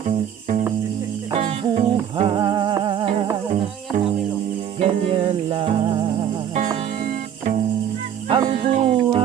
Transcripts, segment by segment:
Ang buhay, ganyan lang. Ang buhay,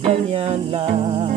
ganyan lang.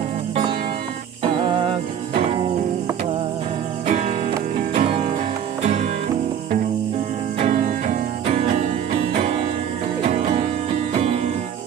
Ang buhay.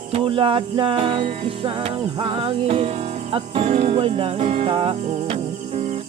Tulad ng isang hangin at buhay ng tao,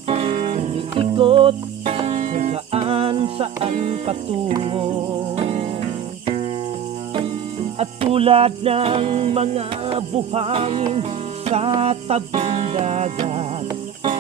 umiikot kung saan patungo. At tulad ng mga buhangin sa tabing dagat,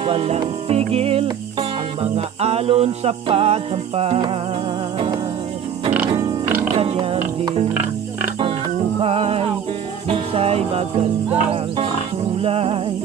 walang tigil ang mga alon sa paghampas. Ganyan din ang buhay, minsa'y magandang kulay,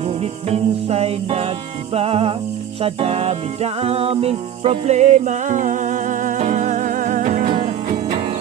ngunit minsa'y nag-iba sa dami-daming problema.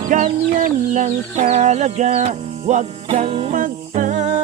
Ganyan lang talaga, huwag kang magtataka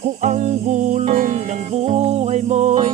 kung ang gulong ng buhay mo'y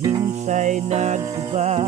minsa'y nag-iba.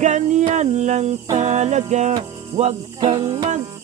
Ganyan lang talaga, huwag kang magtataka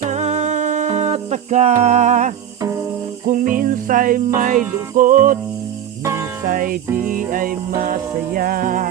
kung minsa'y may lungkot, minsa'y di ay masaya.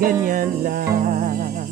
Ganyan lang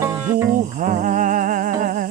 ang buhay.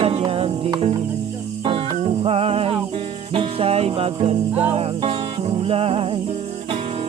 Ganyan din ang buhay, minsa'y magandang kulay,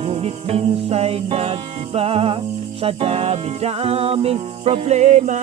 ngunit minsa'y nag-iba sa dami-daming problema.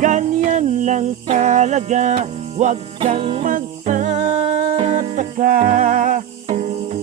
Ganyan lang talaga, huwag kang magtataka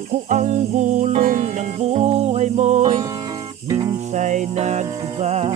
kung ang gulong ng buhay mo'y minsa'y nag-iba.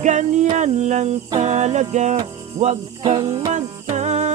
Ganyan lang talaga, huwag kang magtataka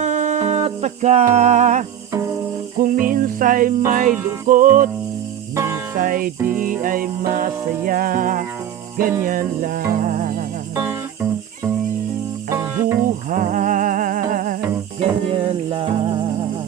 kung minsa'y may lungkot, minsa'y di ay masaya. Ganyan lang ang buhay. Ganyan lang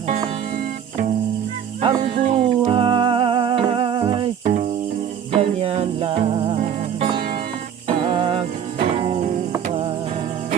ang buhay. Ganyan lang ang buhay.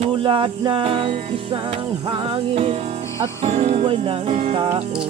Tulad ng isang hangin at buhay ng tao,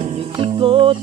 umiikot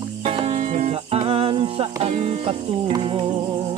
kung saan patungo.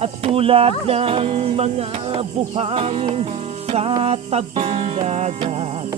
At tulad ng mga buhangin sa tabing dagat,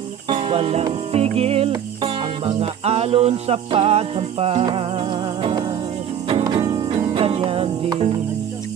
walang tigil ang mga alon sa paghampas. Ganyan din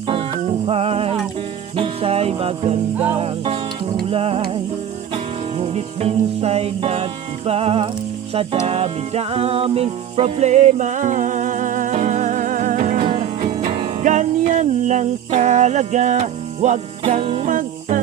ang buhay, minsa'y magandang kulay, ngunit minsa'y nag-iba sa dami-daming problema. Ganyan lang talaga, huwag kang magtataka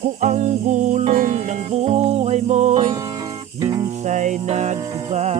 kung ang gulong ng buhay mo'y minsa'y nag-iba.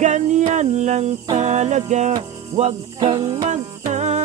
Ganyan lang talaga, huwag kang magtataka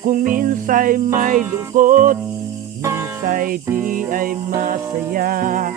kung minsa'y may lungkot, minsa'y di ay masaya.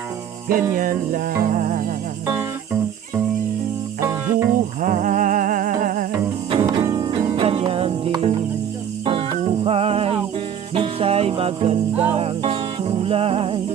Ganyan lang ang buhay. Ganyan din ang buhay, minsa'y magandang kulay,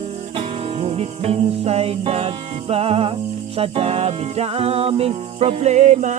ngunit minsa'y nag-iba sa dami-daming problema.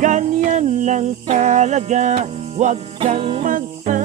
Ganyan lang talaga, huwag kang magtataka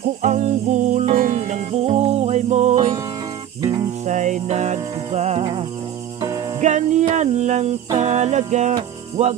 kung ang gulong ng buhay mo'y minsa'y nag-iba. Ganyan lang talaga, huwag